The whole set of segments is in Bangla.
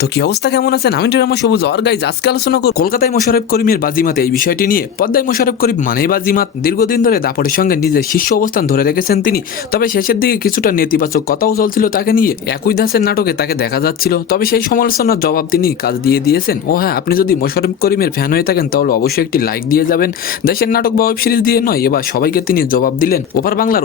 তো কি অবস্থা, কেমন আছেন? আমি ড্রামা সবুজ আর গাইজ আজকে আলোচনা করব কলকাতায় মোশাররফ করিমের বাজিমাত এই বিষয়টি নিয়ে। পদ্মায় মোশাররফ করিম মানেই বাজিমাত। দীর্ঘদিন ধরে দাপটের সঙ্গে নিজের শীর্ষ অবস্থান ধরে রেখেছেন তিনি। তবে শেষের দিকে কিছুটা নেতিবাচক কথাও চলছিল তাকে নিয়ে। একই ধাঁচের নাটকে তাকে দেখা যাচ্ছিল, তবে সেই সমালোচনার জবাব তিনি কাজ দিয়ে দিয়েছেন। ও হ্যাঁ, আপনি যদি মোশাররফ করিমের ফ্যান হয়ে থাকেন তাহলে অবশ্যই একটি লাইক দিয়ে যাবেন। দেশের নাটক বা ওয়েব সিরিজ দিয়ে নয়, এবার সবাইকে তিনি জবাব দিলেন। ওপার বাংলার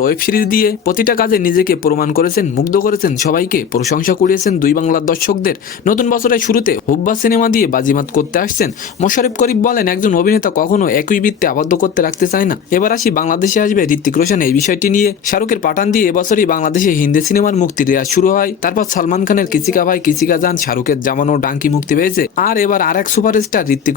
ওয়েব সিরিজ দিয়ে প্রতিটা কাজে নিজেকে প্রমাণ করেছেন, মুগ্ধ করেছেন সবাইকে, প্রশংসা কুড়িয়েছেন দুই বাংলার দর্শকদের। নতুন বছরের শুরুতে হুব্বা সিনেমা দিয়ে বাজিমাত করতে আসছেন মোশাররফ করিম। বলেন, একজন অভিনেতা কখনো একই বৃত্তে আবদ্ধ করতে রাখতে চায় না। এবার আসি বাংলাদেশে আসবে ঋত্বিক রোশন এই বিষয়টি নিয়ে। শাহরুখের পাঠান দিয়ে এবছরই বাংলাদেশে হিন্দি সিনেমার মুক্তির রেওয়াজ শুরু হয়। তারপর সালমান খানের কিচিকা ভাই কিচিকা জান, শাহরুখের জামানো ডাঙ্কি মুক্তি পেয়েছে। আর এবার আরেক সুপারস্টার ঋত্বিক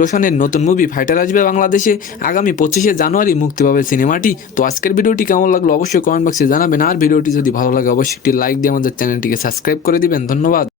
রোশনের নতুন মুভি ফাইটার আসবে বাংলাদেশে। আগামী 25শে জানুয়ারি মুক্তি পাবে সিনেমাটি। তো আজকের ভিডিওটি কেমন লাগলো অবশ্যই কমেন্ট বক্সে জানাবেন। আর ভিডিওটি যদি ভালো লাগে অবশ্যই একটি লাইক দিয়ে আমাদের চ্যানেলটিকে সাবস্ক্রাইব করে দিবেন। ধন্যবাদ।